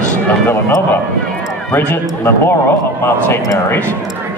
Davis of Villanova, Bridget Maloro of Mount St. Mary's,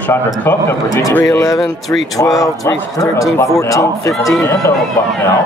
Chandra Cook of Virginia 311, 312, 313, 14, 15. Orlando of Bucknell,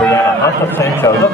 Brianna Hunt of St. Joseph,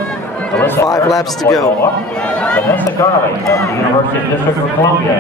Alyssa 5 laps to go. Vanessa Garley of the University District of Columbia,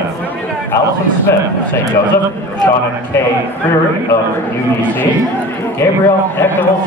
Allison Smith of St. Joseph, Shauna K. Freary of UDC, Gabrielle Eccles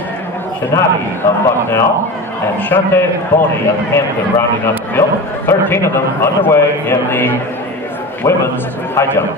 Shinati of Bucknell, and Shante Boney of Hampton rounding up the field. 13 of them underway in the women's high jump.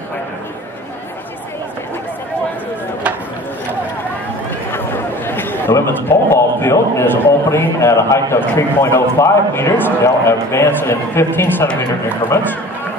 The women's pole vault field is opening at a height of 3.05 meters. They'll advance in 15-centimeter increments,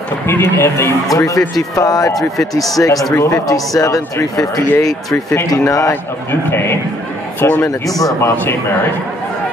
competing in the 355, 356, 357, 358, 359. Of Duquesne, 4 minutes. Huber of Mount St. Mary's,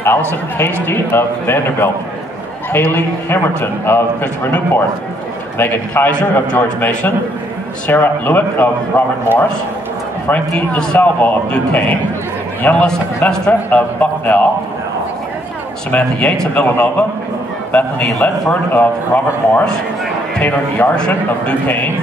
Allison Hasty of Vanderbilt, Haley Hamilton of Christopher Newport, Megan Kaiser of George Mason, Sarah Lewick of Robert Morris, Frankie DeSalvo of Duquesne, Yanlis Mestra of Bucknell, Samantha Yates of Villanova, Bethany Ledford of Robert Morris, Taylor Yarshin of Duquesne,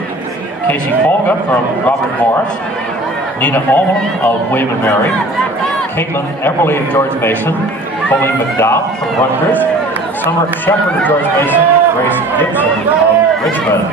Casey Folga from Robert Morris, Nina Ullman of William & Mary, Caitlin Everly of George Mason, Colleen McDowell from Rutgers, Summer Shepherd of George Mason, Grace Gibson of Richmond.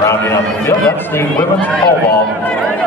Rounding out the field, that's the women's pole vault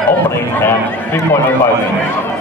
opening at 3.05 meters.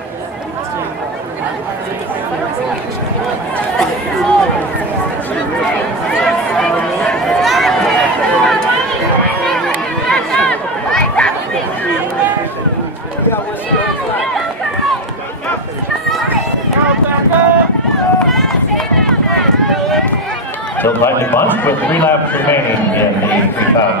So lightly bunched with 3 laps remaining in the 3,000.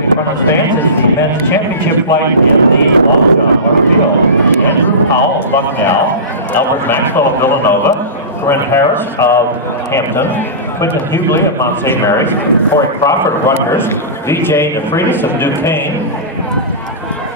In front of the stands is the men's championship flight in the long jump on the field. Andrew Powell of Bucknell, Albert Maxwell of Villanova, Corinne Harris of Hampton, Quentin Hughley of Mount St. Mary's, Corey Crawford of Rutgers, V.J. DeFreitas of Duquesne,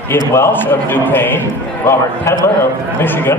Ian Welsh of Duquesne, Robert Pedler of Michigan,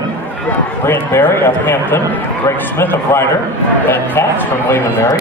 Brian Berry of Hampton, Greg Smith of Ryder, Ben Katz from William & Mary,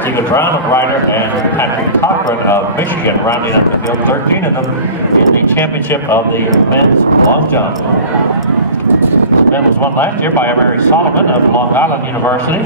Stephen Brown of Ryder, and Patrick Cochran of Michigan, rounding up the field. 13 of them in the championship of the men's long jump. The event was won last year by Mary Solomon of Long Island University.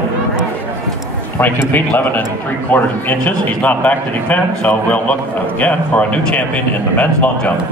22 feet, 11 3/4 inches. He's not back to defend, so we'll look again for a new champion in the men's long jump.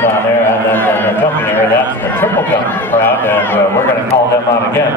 Down there, and then the jumping area, that's the triple jump crowd, and we're going to call them out again.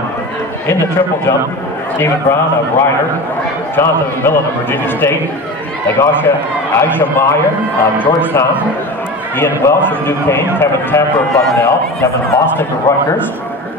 In the triple jump, Stephen Brown of Ryder, Jonathan Millen of Virginia State, Aisha Meyer of Georgetown, Ian Welsh of Duquesne, Kevin Tapper of Bucknell, Kevin Bostic of Rutgers,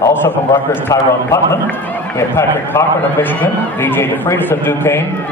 also from Rutgers, Tyrone Putnam. We have Patrick Cochran of Michigan, V.J. DeFreitas of Duquesne,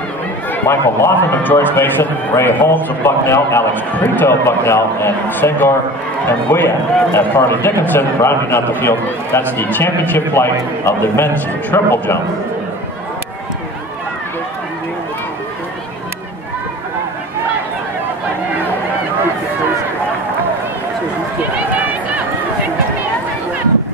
Michael Lawton of George Mason, Ray Holmes of Bucknell, Alex Crito of Bucknell, and Senghor Mbuya and Farley Dickinson rounding out the field. That's the championship flight of the men's triple jump.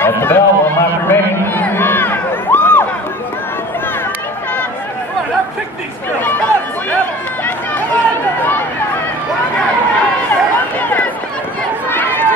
At the bell, 1 lap remaining.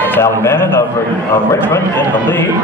It's Alli Mannon of Richmond in the lead.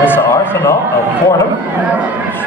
Miss Arsenal of Fordham,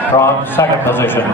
strong second position.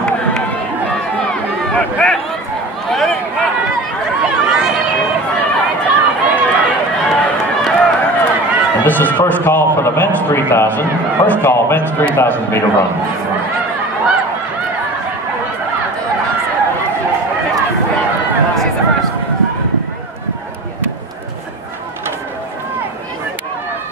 And this is first call for the men's 3,000. First call, men's 3,000 meter runs.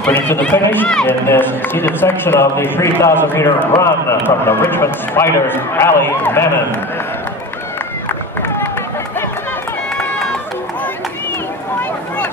Sprinting to the finish in this seated section of the 3,000 meter run from the Richmond Spiders, Alli Mannon.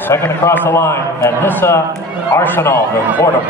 Second across the line, and Miss Arsenal of Fordham.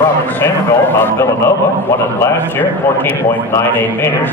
Robert Samuel of Villanova won it last year at 14.98 meters.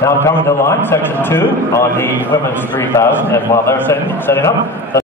Now coming to line, section 2 on the women's 3,000, and while they're setting up,